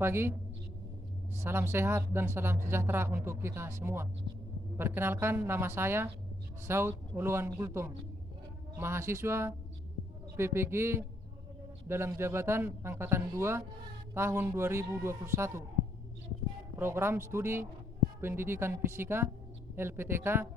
pagi, salam sehat dan salam sejahtera untuk kita semua. Perkenalkan, nama saya Saud Uluan Gultom, mahasiswa PPG dalam jabatan Angkatan 2 tahun 2021, program studi pendidikan fisika LPTK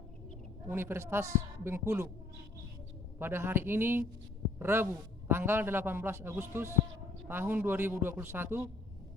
Universitas Bengkulu. Pada hari ini, Rabu, tanggal 18 Agustus tahun 2021,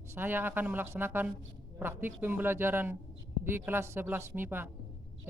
saya akan melaksanakan praktik pembelajaran di kelas 11 MIPA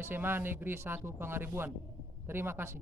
SMA Negeri 1 Pangaribuan. Terima kasih.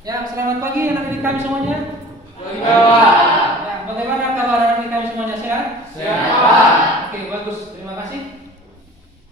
Ya, selamat pagi anak didik kami semuanya. Pagi, Pak. Ya, bagaimana kabar anak didik kami semuanya, sehat? Sehat, Pak. Oke, bagus. Terima kasih.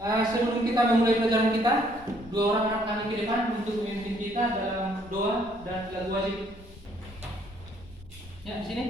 Sebelum kita memulai pelajaran kita, dua orang anak kami ke depan untuk memimpin kita dalam doa dan lagu wajib. Ya, di sini.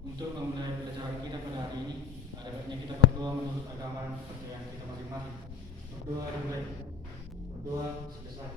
Untuk memulai pelajaran kita pada hari ini, ada baiknya kita berdoa menurut agama dan kepercayaan kita masing-masing. Berdoa dimulai. Berdoa selesai.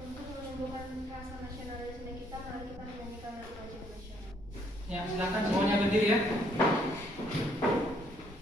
Untuk menumbuhkan rasa nasionalisme kita, mari kita menyanyikan lagu wajib nasional. Ya, silakan semuanya berdiri ya.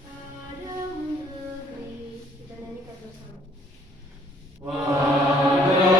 Padamu negeri, kita nyanyikan bersama. Padamu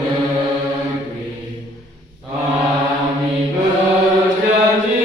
negeri, kami berjanji,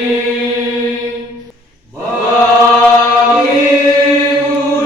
bagimu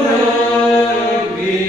negeri,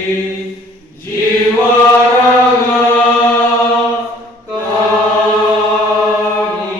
jiwa raga kami.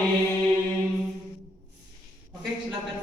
Oke, silakan.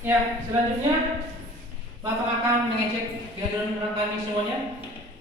Ya, selanjutnya Bapak akan mengecek kehadiran anak kami semuanya.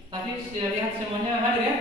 Tadi sudah lihat semuanya hadir ya?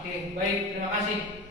Oke, baik, terima kasih.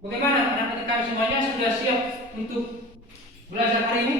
Bagaimana anak didik kami semuanya sudah siap untuk belajar hari ini?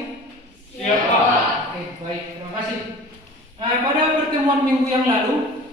Siap, Pak. Oke, baik, terima kasih. Pada pertemuan minggu yang lalu,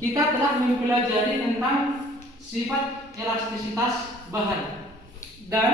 kita telah mempelajari tentang sifat elastisitas bahan. Dan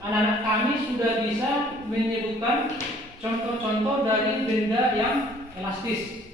anak-anak kami sudah bisa menyebutkan contoh-contoh dari benda yang elastis.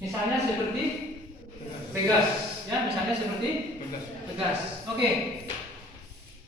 Misalnya seperti pegas, ya, misalnya seperti pegas. Oke.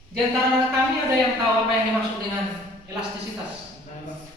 Di antara anak kami ada yang tahu apa yang dimaksud dengan elastisitas?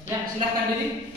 Ya, silakan Dedi.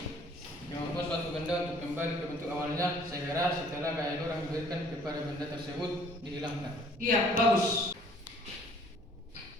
Yang membuat suatu benda untuk kembali ke bentuk awalnya segera setelah gaya orang diberikan kepada benda tersebut dihilangkan. Iya, bagus.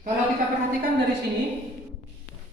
Kalau kita perhatikan dari sini,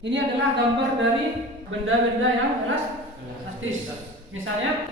ini adalah gambar dari benda-benda yang elastis. Misalnya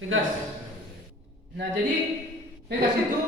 pegas. Nah, jadi pegas itu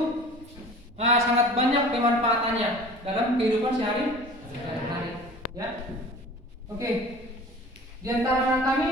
sangat banyak pemanfaatannya dalam kehidupan sehari-hari. Ya, oke. Di antara anak kami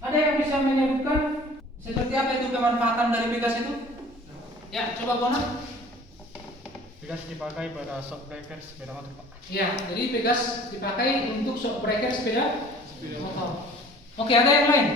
ada yang bisa menyebutkan seperti apa itu pemanfaatan dari pegas itu? Ya, coba Bona. Pegas dipakai pada shock breaker sepeda motor, Pak. Ya, jadi pegas dipakai untuk shock breaker sepeda motor. Oke, ada yang lain?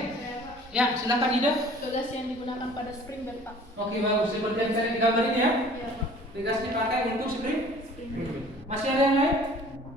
Ya, silakan Ida. Pegas yang digunakan pada spring bed, Pak. Oke, bagus. Seperti yang saya di gambar ini ya. Iya, Pak. Pegas dipakai untuk spring. Spring bed. Masih ada yang lain?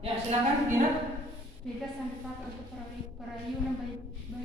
Ya, silakan Dina. Pegas yang dipakai untuk perayunan bayi.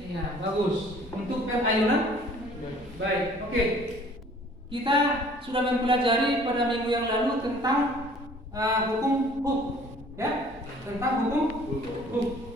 Ya, bagus. Untuk perayunan. Baik. Oke. Kita sudah mempelajari pada minggu yang lalu tentang hukum hook, ya, tentang hukum hook.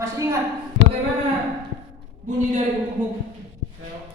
Masih ingat bagaimana bunyi dari hukum hook?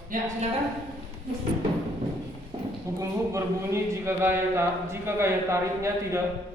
Ya, silakan. Hukum hook berbunyi jika gaya tariknya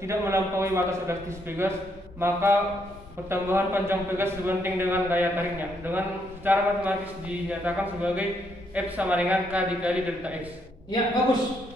tidak melampaui batas elastis pegas, maka pertambahan panjang pegas sebanding dengan gaya tariknya. Dengan secara matematis dinyatakan sebagai F sama dengan K dikali delta X. Ya, bagus.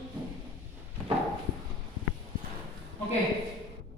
Oke.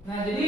Nah, jadi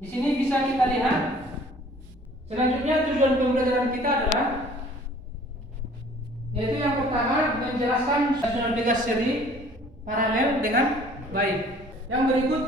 di sini bisa kita lihat. Selanjutnya tujuan pembelajaran kita adalah yaitu yang pertama menjelaskan susunan pegas seri paralel dengan baik. Yang berikut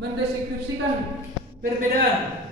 mendeskripsikan perbedaan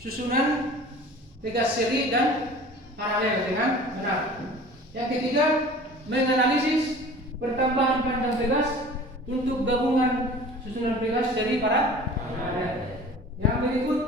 susunan pegas seri dan paralel dengan benar. Yang ketiga, menganalisis pertambahan panjang pegas untuk gabungan susunan pegas seri paralel. Yang berikut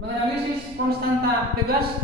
menganalisis konstanta Pegas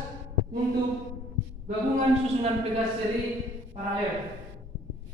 untuk gabungan susunan Pegas seri paralel.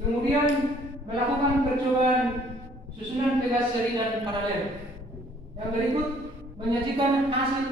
Kemudian melakukan percobaan susunan Pegas seri dan paralel. Yang berikut menyajikan hasil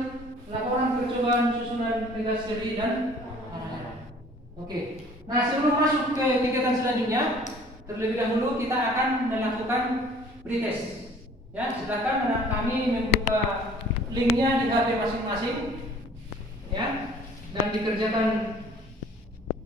laporan percobaan susunan Pegas seri dan paralel. Oke. Nah, sebelum masuk ke kegiatan selanjutnya, terlebih dahulu kita akan melakukan pretest. Ya, silakan anak kami membuka linknya di HP masing-masing, ya, dan dikerjakan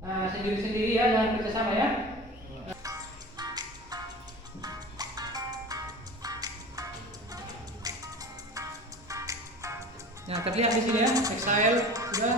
sendiri-sendiri ya, jangan kerjasama ya. Nah, terlihat di sini ya, Excel sudah.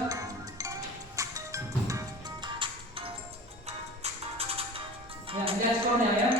Ya, lihat skornya ya.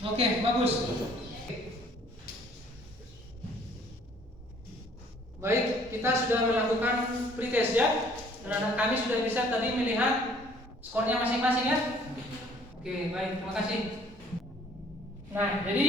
Oke, bagus. Baik, kita sudah melakukan pretest ya. Dan anak kami sudah bisa tadi melihat skornya masing-masing ya. Oke, baik, terima kasih. Nah, jadi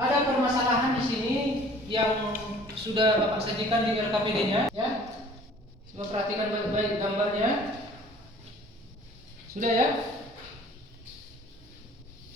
ada permasalahan di sini yang sudah Bapak sajikan di RKPD-nya ya. Coba perhatikan baik-baik gambarnya. Sudah ya?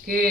Oke.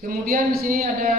Kemudian di sini ada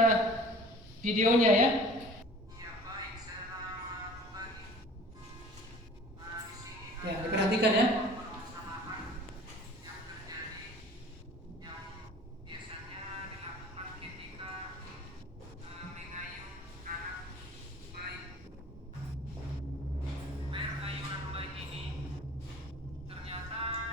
videonya ya. Ya, diperhatikan ya.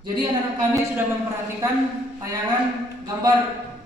Jadi anak-anak kami sudah memperhatikan tayangan gambar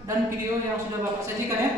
dan video yang sudah Bapak sajikan ya.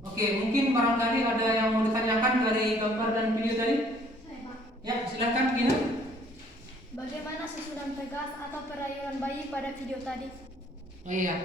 Oke, mungkin barangkali ada yang mau ditanyakan dari gambar dan video tadi? Saya, Pak. Ya, silakan Gina. Bagaimana susunan Pegas atau perayaan bayi pada video tadi? Oh, iya.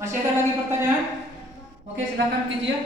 Masih ada lagi pertanyaan? Oke, silakan Kijia.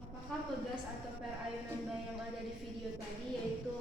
Apakah Pegas atau perayaan bayi yang ada di video tadi yaitu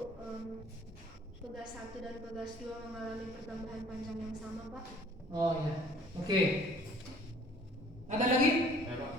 Pegas 1 dan Pegas 2 mengalami pertambahan panjang yang sama, Pak? Oh iya. Oke. Ada lagi? Ya, Pak.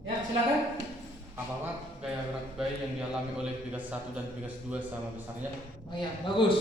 Ya, silakan. Apakah gaya gerak bayi yang dialami oleh Pegas 1 dan Pegas 2 sama besarnya? Oh iya, bagus.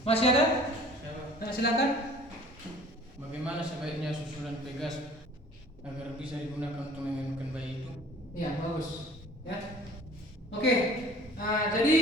Masih ada? Ya, Pak. Nah, silakan. Bagaimana sebaiknya susunan Pegas agar bisa digunakan untuk mengembangkan bayi itu? Iya, bagus. Ya. Oke. Nah, jadi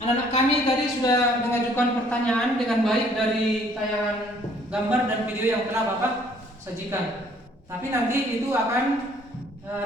anak-anak kami tadi sudah mengajukan pertanyaan dengan baik dari tayangan gambar dan video yang telah Bapak sajikan. Tapi nanti itu akan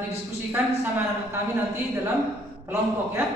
didiskusikan sama anak-anak kami nanti dalam kelompok ya.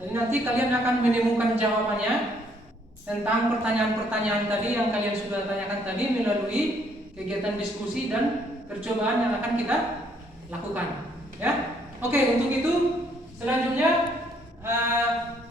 Jadi nanti kalian akan menemukan jawabannya tentang pertanyaan-pertanyaan tadi yang kalian sudah tanyakan tadi melalui kegiatan diskusi dan percobaan yang akan kita lakukan. Ya. Oke, untuk itu selanjutnya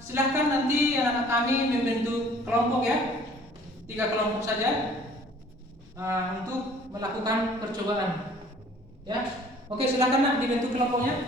silahkan nanti anak-anak kami membentuk kelompok ya, 3 kelompok saja untuk melakukan percobaan. Ya, oke silahkan nak dibentuk kelompoknya.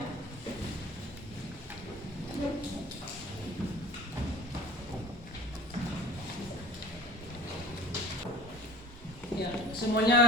Ya, semuanya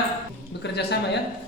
bekerja sama ya.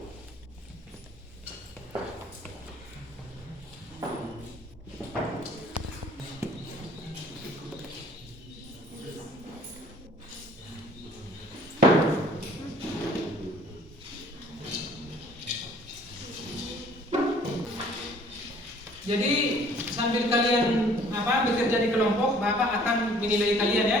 Jadi sambil kalian bekerja di kelompok, Bapak akan menilai kalian ya.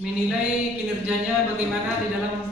Menilai kinerjanya bagaimana di dalam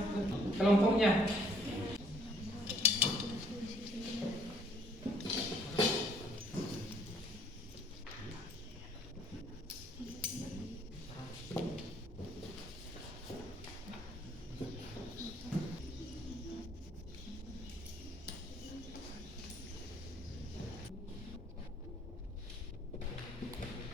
kelompoknya.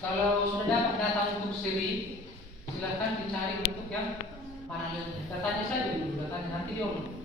Kalau sudah dapat data untuk seri, silahkan dicari untuk yang paralel. Datanya saja dulu, datanya nanti diomong.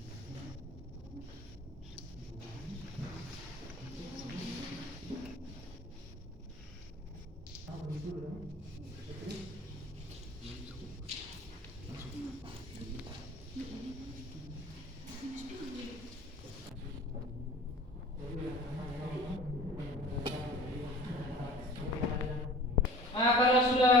Kalau sudah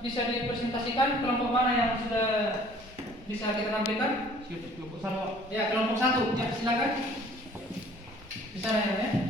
bisa dipresentasikan, kelompok mana yang sudah bisa kita tampilkan? Kelompok satu. Ya, kelompok 1. Ya, silakan. Di sana ya.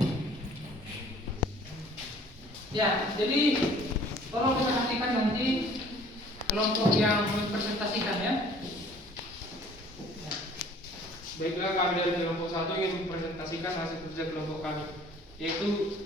Ya, jadi tolong perhatikan nanti kelompok yang mempresentasikan ya. Baiklah, kami dari kelompok 1 ingin mempresentasikan hasil kerja kelompok kami, yaitu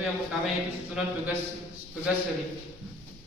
yang pertama yaitu susunan pegas seri.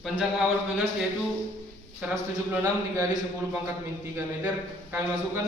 Panjang awal pegas yaitu 176 dikali 10 pangkat min 3 meter. Kami masukkan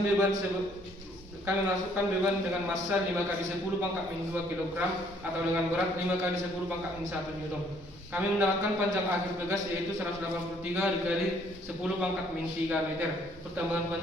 beban dengan massa 5 kali 10 pangkat min 2 kg atau dengan berat 5 kali 10 pangkat min 1 newton. Kami mendapatkan panjang akhir pegas yaitu 183 dikali 10 pangkat min 3 meter.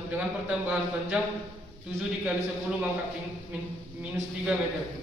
Dengan pertambahan panjang 7 dikali 10 pangkat minus 3 meter.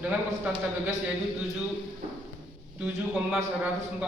Dengan konstanta pegas yaitu 7,142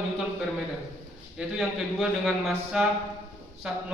Newton per meter. Yaitu yang kedua dengan massa 1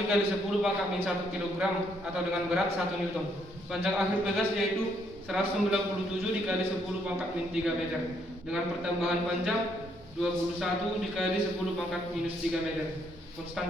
dikali 10 pangkat min 1 kg atau dengan berat 1 Newton. Panjang akhir pegas yaitu 197 dikali 10 pangkat min 3 meter. Dengan pertambahan panjang 21 dikali 10 pangkat minus 3 meter.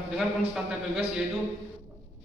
Dengan konstanta pegas yaitu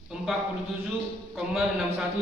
47,61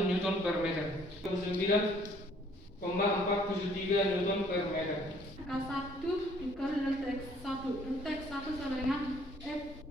Newton per meter. 9,473 Newton per meter. K1 dikali delta X1. Delta X1 sama dengan F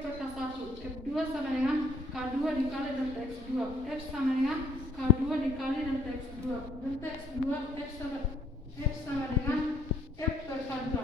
per K1. F2 sama dengan K2 dikali delta X2. F sama dengan K2 dikali delta X2. Delta X2 F sama dengan F per K2.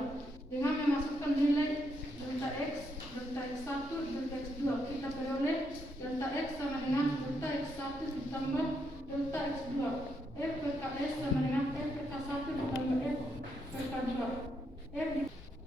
Dengan memasukkan nilai delta X, delta X1, delta X2, kita peroleh delta X sama dengan delta X1 ditambah delta X2. F per KS sama dengan F per K1 ditambah F per K2.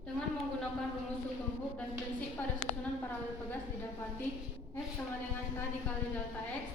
Dengan menggunakan rumus hukum dan prinsip pada susunan paralel pegas didapati F sama dengan K dikali delta X,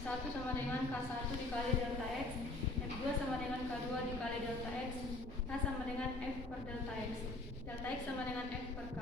F1 sama dengan K1 dikali delta X, F2 sama dengan K2 dikali delta X, K sama dengan F per delta X, delta X sama dengan F per K.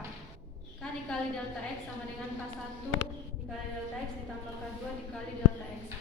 K dikali delta X sama dengan K1 dikali delta X ditambah K2 dikali delta X.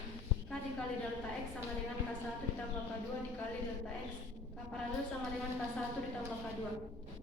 K dikali delta X sama dengan K1 ditambah K2 dikali delta X. K paralel sama dengan K1 ditambah K2.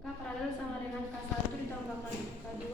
K paralel sama dengan K1 ditambah K2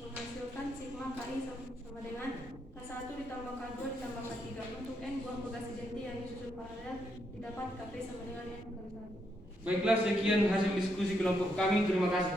menghasilkan sigma KI sama dengan K1 ditambah K2 ditambah K3. Untuk N buah pegas identik yang disusun paralel didapat KP sama dengan N kali 1. Baiklah, sekian hasil diskusi kelompok kami. Terima kasih.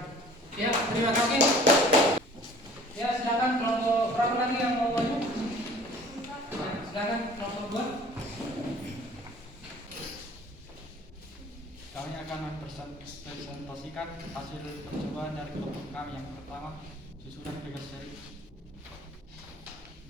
Ya, terima kasih. Ya, silakan kelompok berapa lagi yang mau maju? Ya, silakan kelompok 2. Kami akan mempresentasikan hasil percobaan dari kelompok kami. Yang pertama, susunan pegas seri.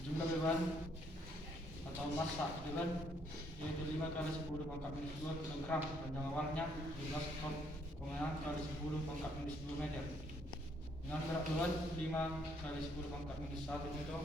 Jumlah beban atau massa beban yaitu 5 kali 10 pangkat minus 2 kg. Panjang awalnya 12 ton, 6 kali 10 pangkat minus 2 meter. Dengan berat beban 5 kali 10 pangkat minus 1 meter.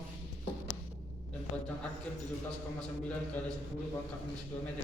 Dan panjang akhir 17,9 kali 10 pangkat minus 2 meter.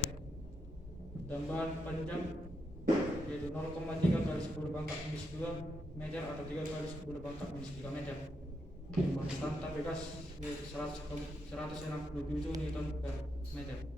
Tambahan panjang yaitu 0,3 kali 10 pangkat minus 2 meter atau 3 kali 10 pangkat minus 3 meter. Konstanta pegas yaitu 167 Newton per meter.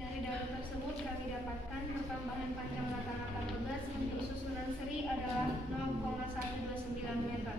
Dari data tersebut kami dapatkan pertambahan panjang rata-rata pegas untuk susunan seri adalah 0,129 meter.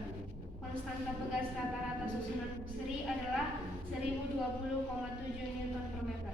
Konstanta pegas rata-rata susunan seri adalah 1020,7 Newton per meter.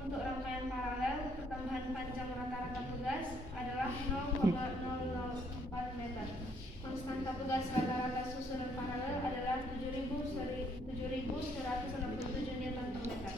Untuk rangkaian paralel, pertambahan panjang rata-rata pegas adalah 0,004 meter. Konstanta pegas rata-rata susunan paralel adalah 7.167 Newton per meter.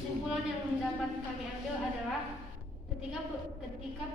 Kesimpulan yang dapat kami ambil adalah ketika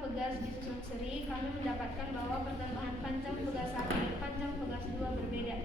pegas disusun seri, kami mendapatkan bahwa pertambahan panjang pegas 1 dan panjang pegas 2 berbeda.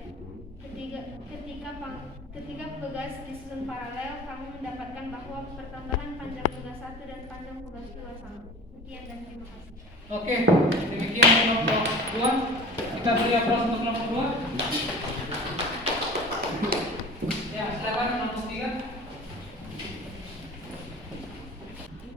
Ketika pegas disusun paralel, kami mendapatkan bahwa pertambahan panjang pegas 1 dan panjang pegas 2 sama. Sekian dan terima kasih. Oke, demikian kelompok 2. Kita beri aplaus untuk kelompok 2. Ya, silakan kelompok 3.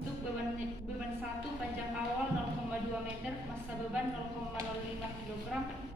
Untuk beban 1 panjang awal 0,2 meter, massa beban 0,05 kg,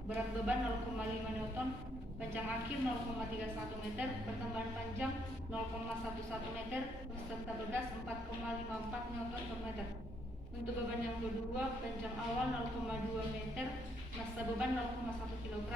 berat beban 0,5 Newton, panjang akhir 0,31 meter, pertambahan panjang 0,11 meter, serta begas 4,54 Newton per meter. Untuk beban yang kedua, panjang awal 0,2 meter, massa beban 0,1 kg,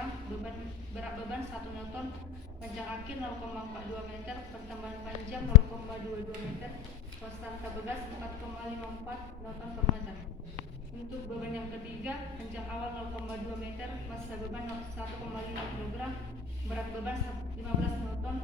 berat beban 1 Newton, panjang akhir 0,42 meter, pertambahan panjang 0,22 meter, konstanta begas 4,54 Newton per meter. Untuk beban yang ketiga, panjang awal 0,2 meter, massa beban 1,5 kg, berat beban 15 Newton,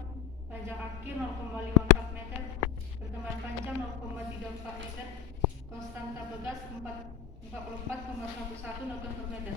panjang akhir 0,54 meter, pertambahan panjang 0,34 meter, konstanta begas 44,11 Newton per meter.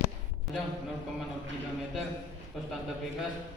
Panjang 0,03 meter, konstanta pegas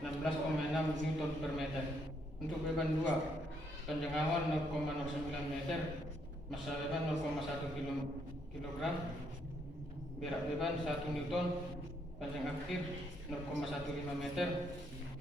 16,6 Newton per meter. Untuk beban 2, panjang awal 0,09 meter, massa beban 0,1 kg, berat beban 1 Newton, panjang akhir 0,15 meter,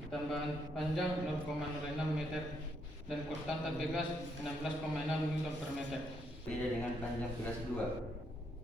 tambahan panjang 0,06 meter, dan konstanta pegas 16,6 Newton per meter. Beda dengan panjang pegas 2.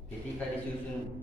Ketika disusun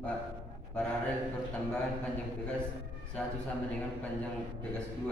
paralel, pertambahan panjang pegas 1 sama dengan panjang pegas 2.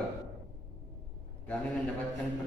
Kami mendapatkan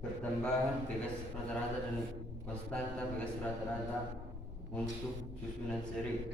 pertambahan pegas rata-rata dan konstanta pegas rata-rata untuk susunan seri.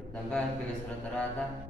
Pertambahan pegas rata-rata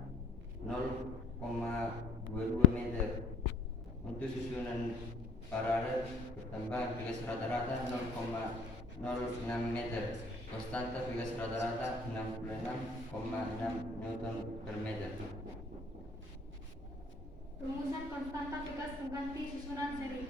0,22 meter. Untuk susunan paralel, pertambahan pegas rata-rata 0,06 meter. Konstanta pegas rata-rata 66,6 Newton per meter. Rumusan konstanta pegas pengganti susunan seri.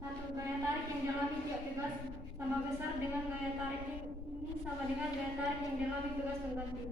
1. Gaya tarik yang dialami pihak pegas sama besar dengan gaya tarik ini sama dengan gaya tarik yang dialami pegas pengganti.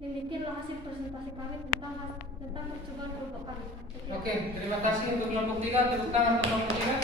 Demikianlah hasil presentasi kami tentang percobaan kelompok kami. Oke, terima kasih untuk kelompok 3. Tepuk tangan untuk kelompok 3.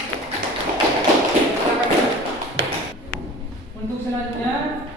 Untuk selanjutnya,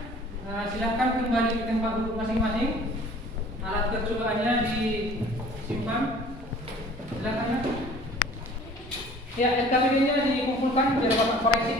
silakan kembali ke tempat duduk masing-masing. Alat percobaannya disimpan. Silakan ya. Ya, LKPD-nya dikumpulkan biar Bapak koreksi.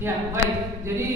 Ya, baik. Jadi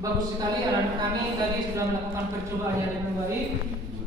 bagus sekali anak kami tadi sudah melakukan percobaannya dengan baik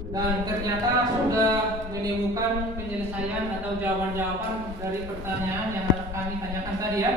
dan ternyata sudah menemukan penyelesaian atau jawaban-jawaban dari pertanyaan yang anak kami tanyakan tadi ya.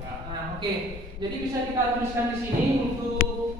Nah, oke. Jadi bisa kita tuliskan di sini untuk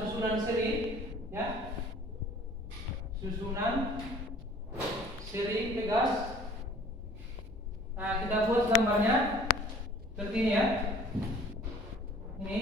susunan seri ya. Susunan seri pegas Nah, kita buat gambarnya seperti ini ya. Ini.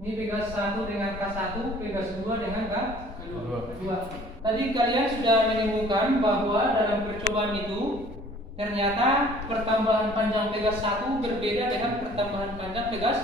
Ini Pegas 1 dengan K1, Pegas 2 dengan K2. Tadi kalian sudah menemukan bahwa dalam percobaan itu ternyata pertambahan panjang Pegas 1 berbeda dengan pertambahan panjang Pegas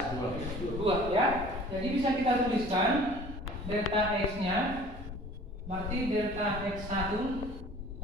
2 ya. Jadi bisa kita tuliskan delta X-nya berarti delta X1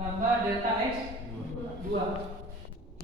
tambah delta X2.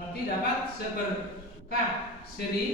Berarti dapat K seri,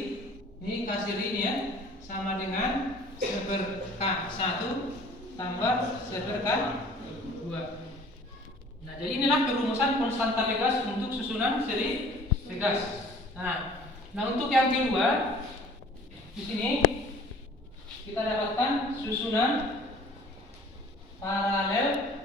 ini K seri ini ya, sama dengan K1 tambah K2. Nah, jadi inilah perumusan konstanta Pegas untuk susunan seri Pegas. Nah, untuk yang kedua di sini kita dapatkan susunan paralel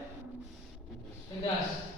Pegas.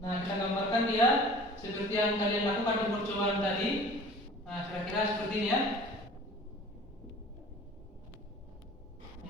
Nah, kita gambarkan dia seperti yang kalian lakukan di percobaan tadi. Nah, kira-kira seperti ini ya.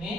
Ini.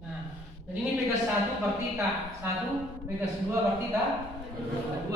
Nah, jadi ini Pegas 1 berarti K1, Pegas 2 berarti K2.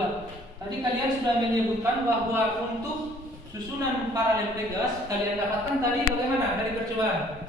Tadi kalian sudah menyebutkan bahwa untuk susunan paralel Pegas kalian dapatkan tadi bagaimana dari percobaan?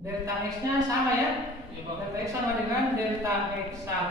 Delta X-nya sama ya? Delta X sama dengan delta X1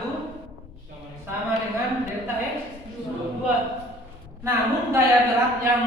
sama dengan delta X2. Namun gaya berat yang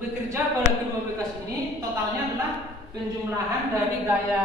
bekerja pada kedua Pegas ini totalnya adalah penjumlahan dari gaya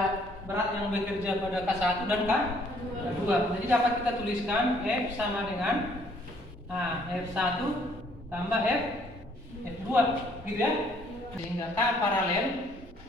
berat yang bekerja pada K1 dan K2. Jadi dapat kita tuliskan F sama dengan F1 tambah F2 gitu ya. Sehingga K paralel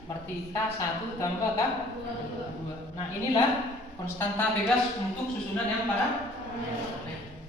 berarti K1 tambah K2. Nah, inilah konstanta Pegas untuk susunan yang paralel.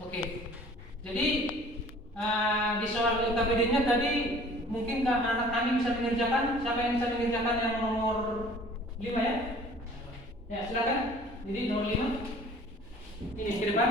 Oke. Jadi di soal LKPD-nya tadi mungkin anak kami bisa mengerjakan. Siapa yang bisa mengerjakan yang nomor 5 ya? Ya, silakan. Jadi nomor 5. Ini ke depan.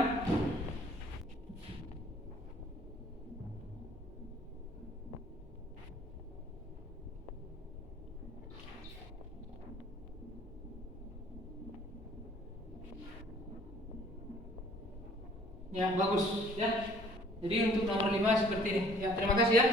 Ya, bagus ya. Jadi untuk nomor 5 seperti ini. Ya, terima kasih ya.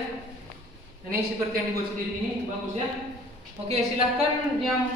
Ini seperti yang dibuat sendiri ini, bagus ya. Oke, silahkan yang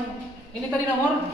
ini tadi nomor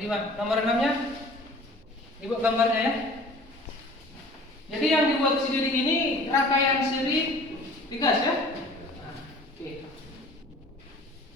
5. Nomor 6-nya dibuat gambarnya ya. Jadi yang dibuat sendiri ini rangkaian seri Pegas ya. Oke.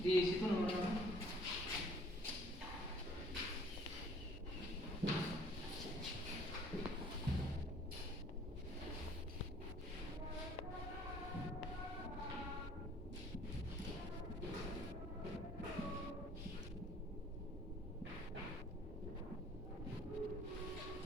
Di situ nomor 6.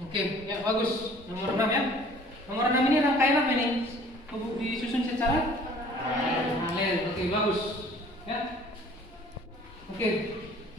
Oke, ya bagus. Nomor 6 ya. Nomor 6 ini rangkaian apa ini? Disusun secara paralel. Oke, bagus. Ya. Oke.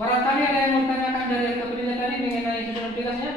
Barangkali ada yang mau tanyakan dari LKPD tadi mengenai susunan Pegasnya?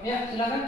Ya, silakan.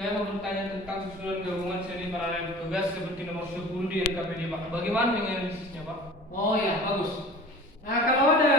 Saya mau bertanya tentang susunan gabungan seri paralel Pegas seperti nomor 10 di LKPD Pak. Bagaimana menganalisisnya Pak? Oh ya, bagus. Nah, kalau ada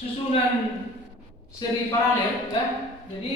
susunan seri paralel ya, jadi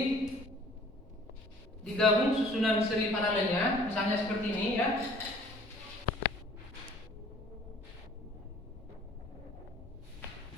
digabung susunan seri paralelnya, misalnya seperti ini ya.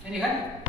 Ini kan?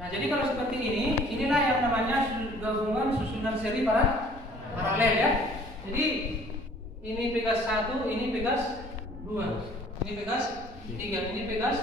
Nah, jadi kalau seperti ini, inilah yang namanya gabungan susunan seri paralel ya. Jadi ini Pegas 1, ini Pegas 2, ini Pegas 3, ini Pegas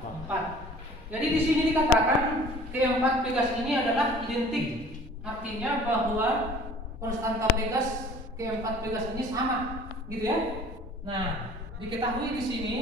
4. Jadi di sini dikatakan keempat Pegas ini adalah identik, artinya bahwa konstanta Pegas keempat Pegas ini sama, gitu ya. Nah, diketahui di sini,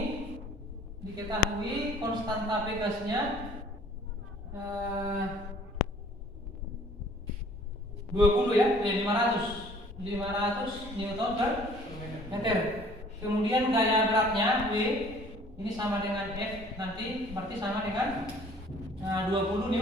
diketahui konstanta Pegasnya 20 ya, 500 Newton per meter. Kemudian gaya beratnya W ini sama dengan F nanti berarti sama dengan 20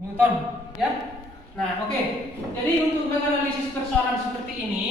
Newton ya. Nah, oke. Jadi untuk menganalisis persoalan seperti ini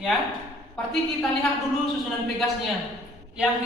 ya, berarti kita lihat dulu susunan Pegasnya. yang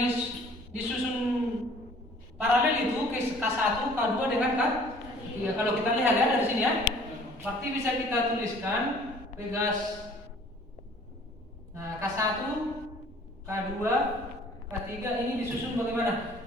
disusun paralel itu K1, K2 dengan K3. Kalau kita lihat ya dari sini ya, berarti bisa kita tuliskan Pegas K1, K2, K3 ini disusun bagaimana?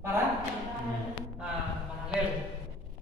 Paralel.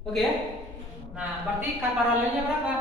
Oke ya? Nah, berarti K paralelnya berapa?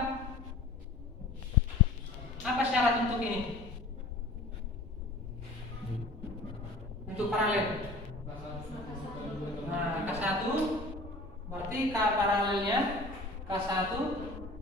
Apa syarat untuk ini? Untuk paralel. Nah, K1 berarti K paralelnya K1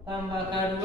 tambah K2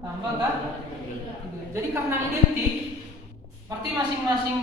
tambah K3. Jadi karena identik, berarti masing-masing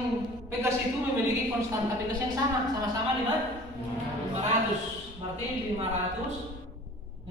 Pegas itu memiliki konstanta Pegas yang sama-sama 500. Berarti 500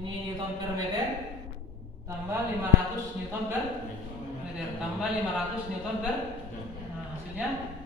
ini Newton per meter tambah 500 Newton per meter tambah 500 Newton per, hasilnya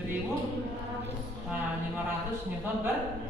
1500 Newton per.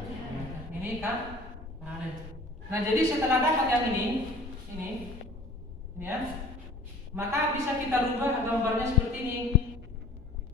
Ini kan paralel. Nah, jadi setelah dapat yang ini ya, maka bisa kita rubah gambarnya seperti ini.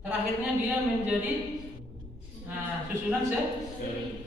Terakhirnya dia menjadi susunan seri.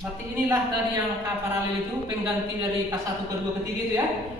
Berarti inilah tadi yang K paralel itu pengganti dari K1, K2, K3 itu ya.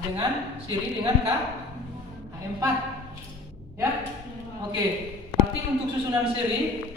Dengan seri dengan K4. Ya. Oke. Berarti untuk susunan seri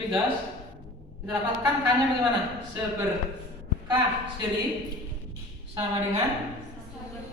Pegas kita dapatkan K-nya bagaimana? Seper K seri sama dengan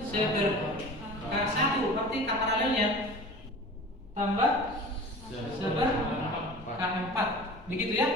seper K1, berarti K paralelnya tambah seper K4. Begitu ya.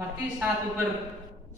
Berarti 1 per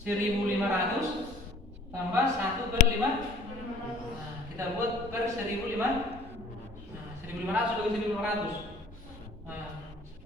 1500 tambah 1 per 5. Kita buat per 1500 bagi 1500.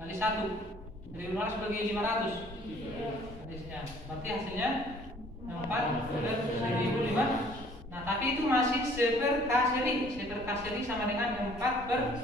Kali 1. 1500 bagi 500. Berarti hasilnya 4 per 1500. Nah, tapi itu masih seper K seri. Seper K seri sama dengan 4 per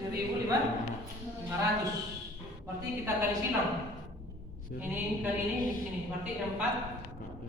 1500. Berarti kita kali silang. Ini kali ini di sini. Berarti 4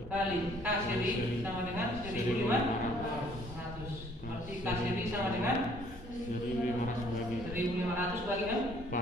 kali K seri sama dengan 1500. Berarti K seri sama dengan 1500 bagi 4.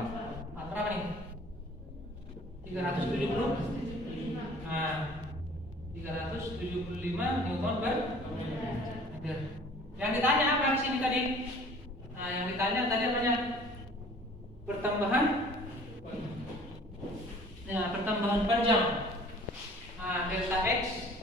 Berapa nih? 370. Nah, 375 Newton per meter. Yang ditanya apa di sini tadi? Nah, yang ditanya tadi apanya? Pertambahan panjang. Delta X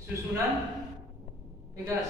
susunan Pegas.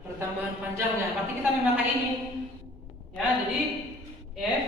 Pertambahan panjangnya. Berarti kita memakai ini. Ya, jadi F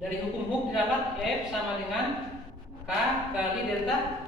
dari hukum Hooke didapat F sama dengan K kali delta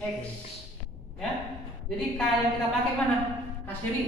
X. Ya. Jadi K yang kita pakai mana? K seri.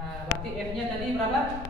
Berarti F-nya tadi berapa?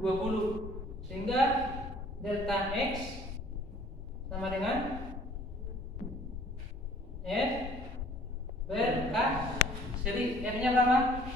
20. Sehingga delta X sama dengan F per K seri. F-nya berapa?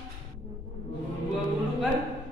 20 per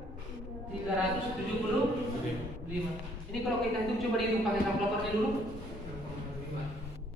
375. Ini kalau kita hitung, coba dihitung pakai kalkulatornya dulu.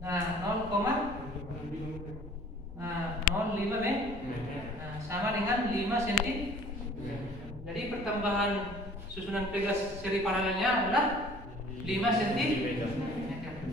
Nah, 0,05 sama dengan 5 cm. Jadi pertambahan susunan Pegas seri paralelnya adalah 5 cm.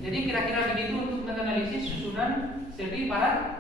Jadi kira-kira begitu untuk menganalisis susunan seri paralel.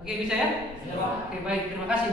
Oke, bisa ya? Oke, baik, terima kasih.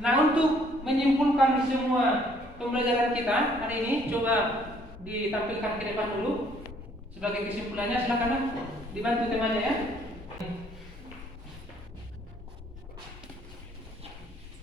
Nah, untuk menyimpulkan semua pembelajaran kita hari ini, coba ditampilkan ke depan dulu. Sebagai kesimpulannya, silakan dibantu temanya ya.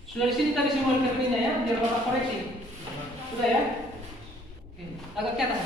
Sudah di sini tadi semua rekeningnya ya, biar Bapak koreksi. Sudah ya? Oke, agak ke atas.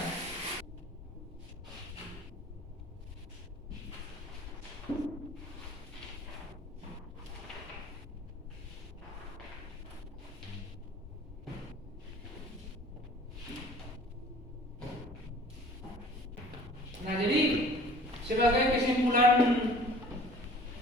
Nah, jadi sebagai kesimpulan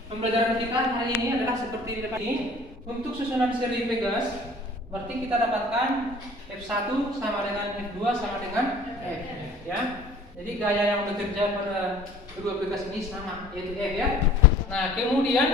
pembelajaran kita hari ini adalah seperti di depan ini. Untuk susunan seri Pegas, berarti kita dapatkan F1 sama dengan F2 sama dengan F, ya. Jadi gaya yang bekerja pada kedua Pegas ini sama, yaitu F ya. Nah, kemudian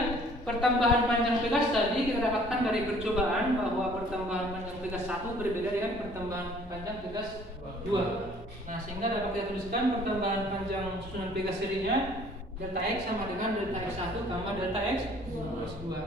pertambahan panjang pegas tadi kita dapatkan dari percobaan bahwa pertambahan panjang pegas 1 berbeda dengan pertambahan panjang pegas 2. Nah, sehingga dapat kita tuliskan pertambahan panjang susunan pegas serinya delta X sama dengan delta X1 tambah delta X2.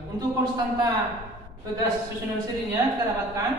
Untuk konstanta pegas susunan serinya kita dapatkan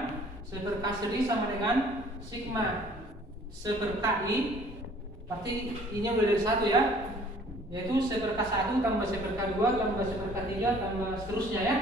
1 per K seri sama dengan sigma 1 per KI, berarti I-nya boleh dari 1 ya, yaitu 1 per K1 tambah 1 per K2 tambah 1 per K3 tambah seterusnya ya,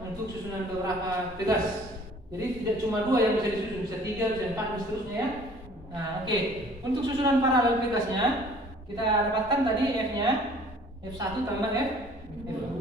untuk susunan beberapa pegas. Jadi tidak cuma 2 yang bisa disusun, bisa 3, bisa 4 dan seterusnya ya. Nah, oke. Untuk susunan paralel pegasnya kita dapatkan tadi F-nya F1 tambah F2.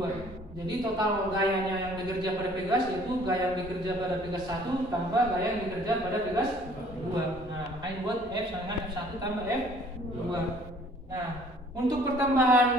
Jadi total gayanya yang bekerja pada pegas yaitu gaya yang bekerja pada pegas 1 tambah gaya yang bekerja pada pegas 2. Nah, makanya buat F sama dengan F1 tambah F2. Nah, untuk pertambahan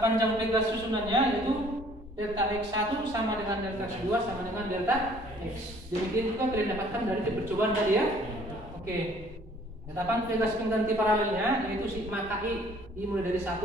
panjang pegas susunannya yaitu delta X1 sama dengan delta X2 sama dengan delta X. Demikian juga kalian dapatkan dari percobaan tadi ya. Oke. Tetapan pegas pengganti paralelnya yaitu sigma KI, I mulai dari 1,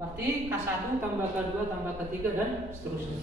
berarti K1 tambah K2 tambah K3 dan seterusnya.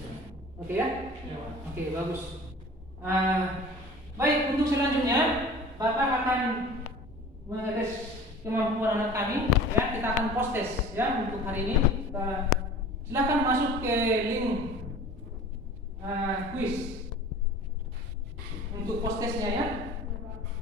Oke ya? Oke, bagus. Baik, untuk selanjutnya Bapak akan mengetes kemampuan anak kami ya, kita akan post test ya untuk hari ini. Silakan masuk ke link quiz untuk post testnya ya.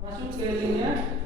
Masuk ke linknya.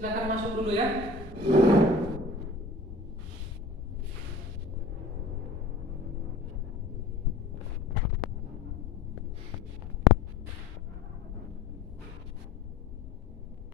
Silakan masuk dulu ya.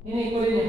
Ini kodenya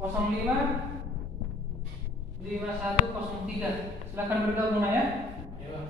05 5103. Silakan bergabung ya.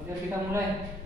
Biar kita mulai.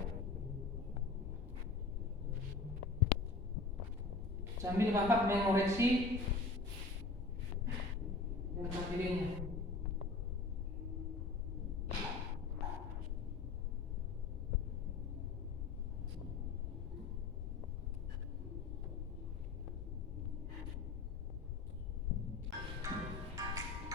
Sambil Bapak mengoreksi yang pilihnya.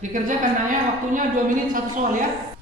Dikerjakan nanya, waktunya 2 menit 1 soal ya.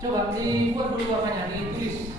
Coba dibuat dulu apanya, ditulis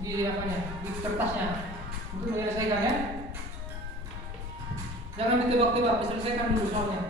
di apanya, di kertasnya untuk menyelesaikan ya. Jangan ditebak-tebak, diselesaikan dulu soalnya.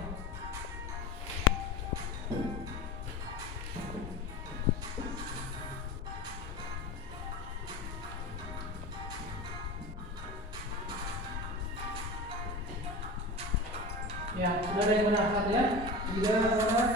Ya, sudah ada yang benar satu ya. 3 benar.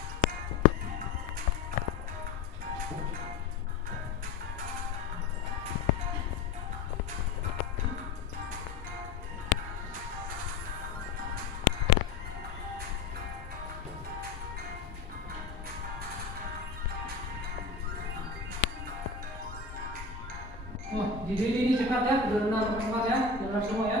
Oh, jadi ini cepat ya, benar tempat ya, benar semua ya.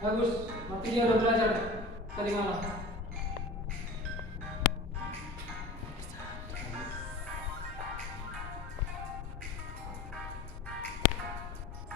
Bagus, berarti dia udah belajar tadi malam.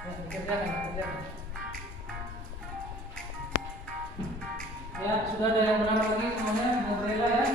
Ya, dikerjakan. Ya, sudah ada yang benar lagi semuanya, mau rela ya.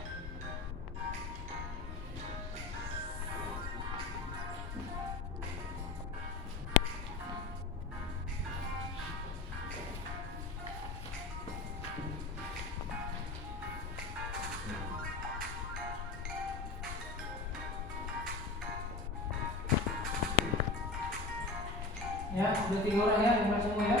sudah 3 orang ya, mulai semua ya.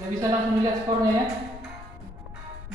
Sudah bisa langsung dilihat skornya ya.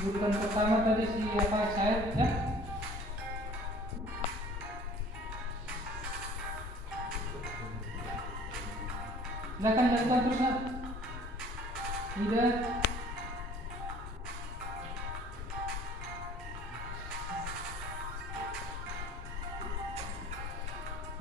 Urutan pertama tadi si apa saya ya. Silakan lanjutkan terus Nak. Tidak.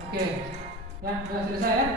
Oke, ya sudah selesai ya.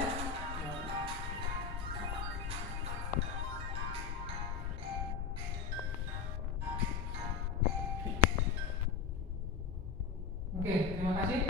Oke, terima kasih.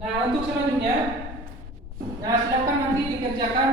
Nah, untuk selanjutnya, nah silakan nanti dikerjakan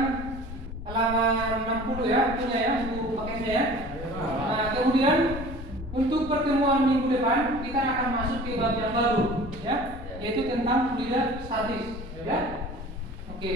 halaman 60 ya, punya ya, buku paketnya ya. Nah, kemudian untuk pertemuan minggu depan kita akan masuk ke bab yang baru ya, yaitu tentang fluida statis ya. Oke.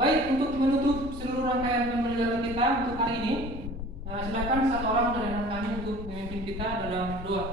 Baik, untuk menutup seluruh rangkaian pembelajaran kita untuk hari ini, nah silakan satu orang dari anak kami untuk memimpin kita dalam doa.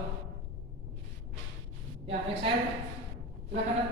Ya, next slide. Silakan. Nak.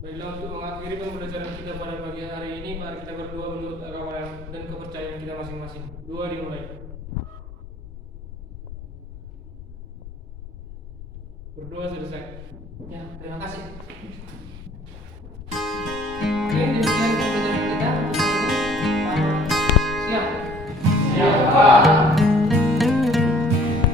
Baiklah, untuk mengakhiri pembelajaran kita pada pagi hari ini, mari kita berdoa menurut agama dan kepercayaan kita masing-masing. Doa dimulai. Berdoa selesai. Ya, terima kasih.